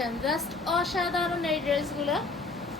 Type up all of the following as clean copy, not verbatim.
দেখেন, জাস্ট অসাধারণ এই ড্রেসগুলো।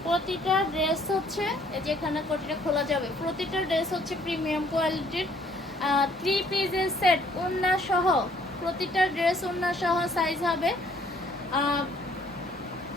প্রতিটা ড্রেস হচ্ছে যেখানে কোটিটা খোলা যাবে, প্রতিটা ড্রেস হচ্ছে প্রিমিয়াম কোয়ালিটির। 3 পিসের সেট ওড়না সহ, প্রতিটা ড্রেস ওড়না সহ সাইজ হবে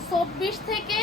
24 থেকে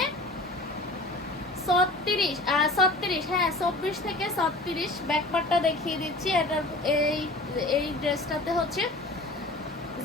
36, 36, হ্যাঁ 24 থেকে 36। ব্যাকপার্টটা দেখিয়ে দিচ্ছি। এটার এই ড্রেসটাতে হচ্ছে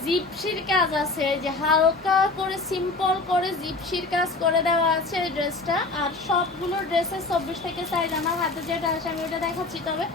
জিপসির কাজ আছে, যে হালকা করে সিম্পল করে জিপসির কাজ করে দেওয়া আছে এই ড্রেসটা। আর সবগুলো ড্রেসের 24 থেকে সাইজ, আমার হাতে যেটা আছে আমি ওটা দেখাচ্ছি। তবে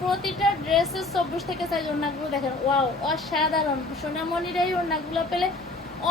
প্রতিটা ড্রেসের 24 থেকে সাইজ। ওড়নাগুলো দেখেন, ওয়াও অসাধারণ। সোনামণির এই ওড়নাগুলো পেলে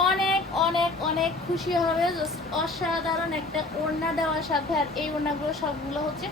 অনেক অনেক অনেক খুশি হবে। জাস্ট অসাধারণ একটা ওড়না দেওয়ার সাথে। আর এই ওড়নাগুলো সবগুলো হচ্ছে,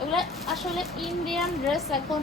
এগুলো আসলে ইন্ডিয়ান ড্রেস। এখন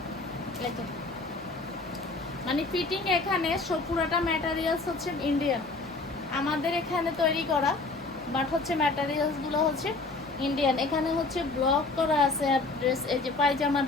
মানে ফিটিং এখানে পুরোটা ম্যাটেরিয়ালস হচ্ছে ইন্ডিয়ান, আমাদের এখানে তৈরি করা, বাট হচ্ছে ম্যাটেরিয়ালসগুলো হচ্ছে ইন্ডিয়ান। এখানে হচ্ছে ব্লক করা আছে। আর ড্রেস, এই যে পায়জামার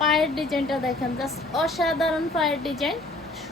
পায়ের ডিজাইনটা দেখেন, জাস্ট অসাধারণ পায়ের ডিজাইন,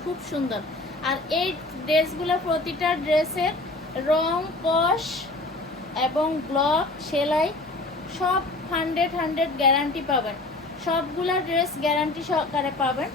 খুব সুন্দর। আর এই ড্রেসগুলো প্রতিটা ড্রেসের রং, কস এবং ব্লক, সেলাই সব 100 গ্যারান্টি পাবেন। সবগুলা ড্রেস গ্যারান্টি সহকারে পাবেন।